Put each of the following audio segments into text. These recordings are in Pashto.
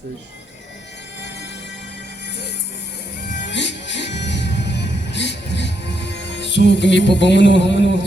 سوق می په بمونو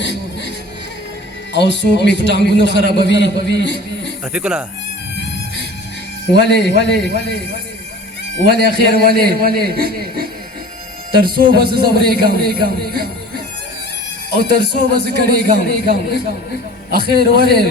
او سوق می په ټانګونو خرابوي رفیق الله ولې اخیر ولې تر څو به زه ځورېږم او تر څو به زه کړېږم اخیر ولې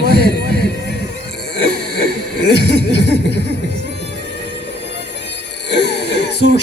څوک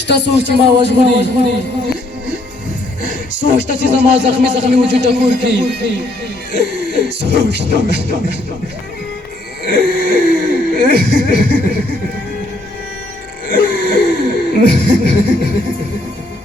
شته څوک چې ما وژغوري څوک شته چې زما زخمي وجود ټکور کړي څوک شته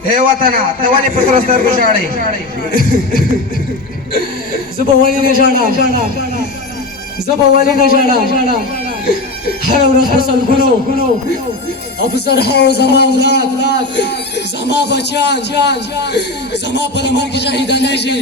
اے وطنه ته ولې په سرو سترګو ژاړې زه به ولې نه ژاړم هره ورځ په سلګونو او په زرهاو زما اولاد زما بچیان زما په لمر کې شهیدانېږي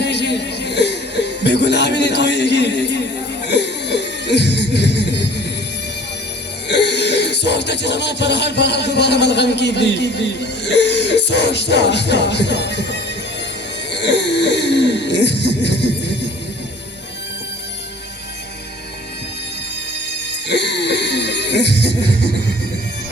بې ګناه وینې تویېږي څوک شته چې زما پر هر خلکو باندې ملغم کېږدي څوک شته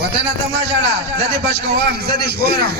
وطنه ته مه ژاړه زه دې بچ کوم زه دې ژغورم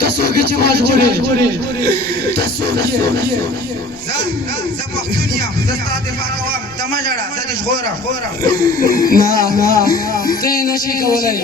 ته څوک یې چې ما ژغورې ته څوک یې زه پښتون یم زه ستا دفاع کوم ته مه ژاړه زه دې ژغورم نه ته یې نشې کولی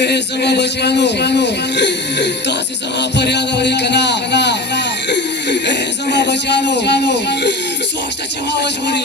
اے زما بچیانو تاسې زما فریاد اورئ که نه اے زما بچیانو څوک شته چې ما وژغوري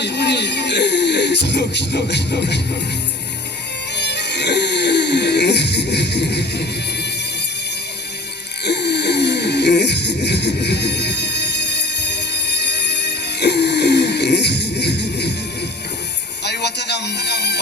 ای وطنم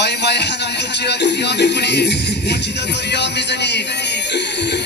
ای مای حنم تو چرا دریا میکنی منچی در دریا میزنی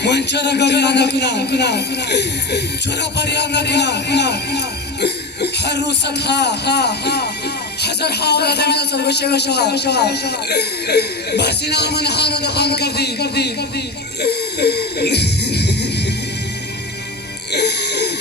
من چرا گریه نکنم چرا فریاد نکنم هر روز صدها هزارها اولاد من سرگشته شود بس این آمن ها را دفن کردی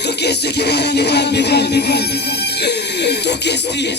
تو کسی که مرا نجات میدی تو کسی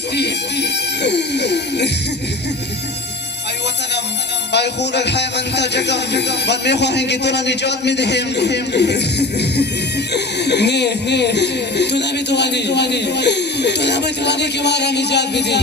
ای وطنم ای خون الحی من تاجکم من میخواهیم که تو را نجات میدهیم نه تو نمیتوانی که ما را نجات بدی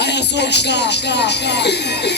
آیا څوک شته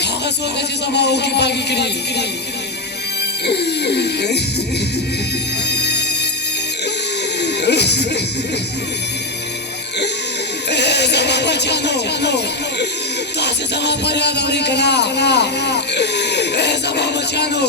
هغه څوک دی چې زما اوښکې پاکې کړي زما بچیانو تاسې زما فریاد اورئ که نه زما بچیانو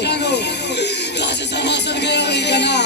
تاسې زما سلګۍ اورئ که نه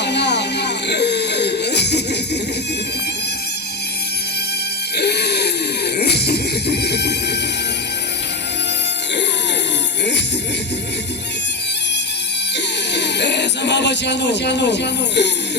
زما بچیانو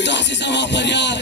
تاسې زما فریاد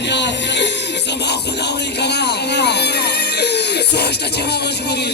زما خون اورئ که نه څوک شته چې ما وژغوري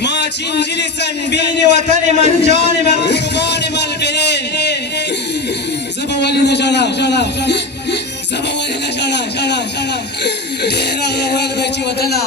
ما چینجلی سنبین وطن من جان من قربان من بنین زبا ولی نجالا ډیر اول به چې وطنه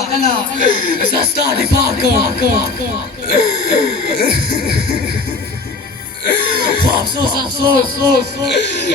زه ستا دفاع کوم خو افسوس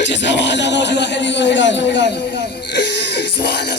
چې زما د موج وحیدي ووړل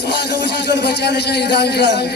زما د وجود ټول بچیان شهیدان کړل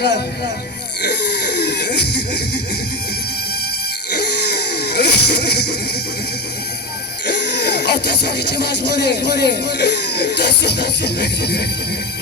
او تاسو چې ما ژغورې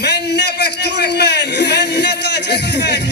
من نه پښتون من نه تاجک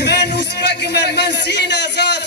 من ازبک من سین آزاد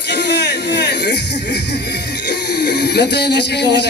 نه ته نشي کولای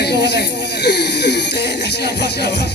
ته نشي کولای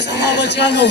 زما بچانو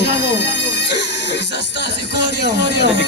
زستاسي کور یم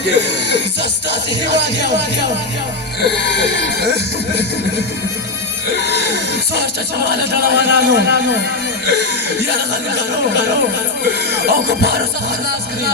زستاسي هیواد یم سوچته چې ماله ډلوانانو یرغل کرو او کفارو څخه خلاص کړي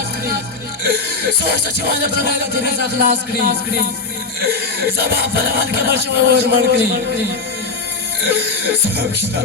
سوچته چې ماله پر ملتونو څخه خلاص کړي زما په لمن کې مړ شوی اور مړ کړي سوچته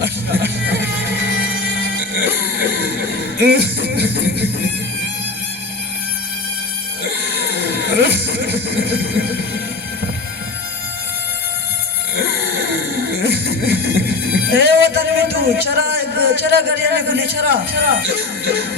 اے وطن میں تو چرا گریانے کو نہیں چرا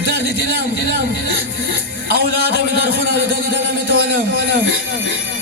درد دلم اولادم در خونه درد دلم تو علم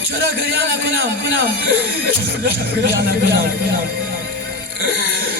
چرا گریانه کنم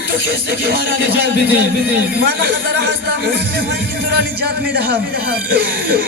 تو کسی که مانا نجات بده مانا خطر هستا مجھے میں کی ترا نجات میں دہم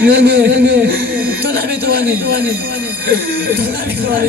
نه تو نمیتوانی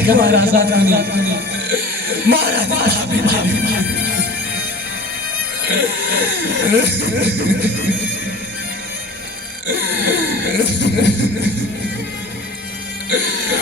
که مارا آزاد کنی مارا حبیبی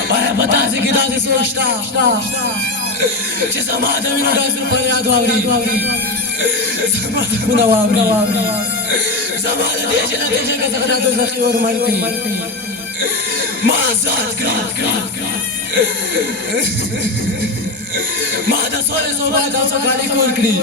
آیا بتاسي کې داسې سوچتا چې زما د وینو داسې فریاد واوري زما د خونه واوري زما د دې جنتي څخه څخه د دوزخي اور مړ کړي ما آزاد کړه ما د سولې صوبات او سوکالي کور کړي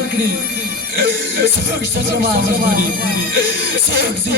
څوک شته چې ما آزاد کړي څوک ځي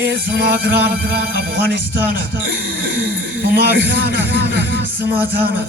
اے زماگران افغانستان پماگران سماتانا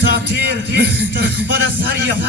تاتیر ترخبر سریم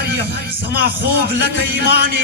زما خوب لکه ایمانی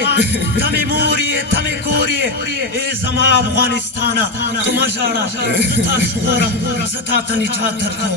تمی موری تمی کوری ای زما افغانستانا تو مجارا زتا شغورم زتا تنی چاتر کم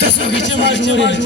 تسوکی چه مجبوری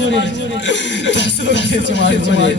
تسوکی چه مجبوری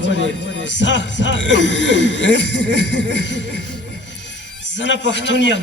زنه پښتون یم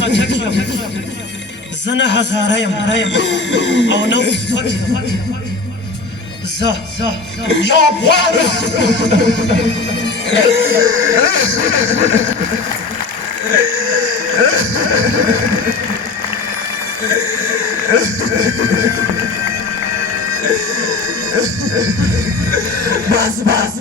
ساجک یم زنه هزاره یم او نو یا افغان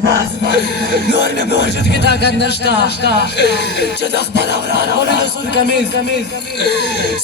بس نور مې موجود کې طاقت نشته چې د خپل افغان او رسول کمیز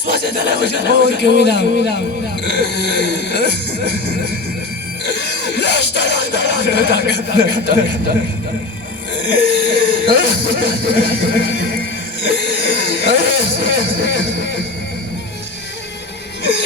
سوځېدلی وجود به ورکې وینم نشته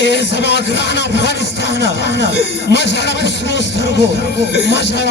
ای زما ګران افغانستان مجاړه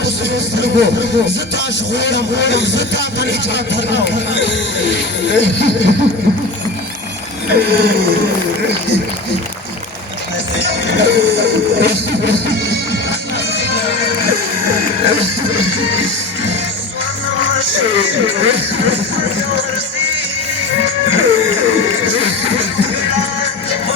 په سرو سترګو زه تا ژغورم زه تا ته نجات درکوم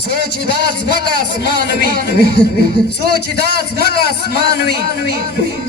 سوچ داس مکا اسمانوی سوچ داس مکا اسمانوی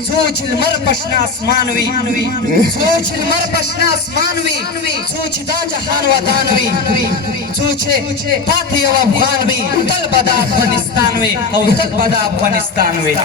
سوچ المر پشنا اسمانوی سوچ المر پشنا اسمانوی سوچ دا جهان ودانوی سوچ پاتې یو افغانوی تل بدا افغانستانوی او تل بدا افغانستانوی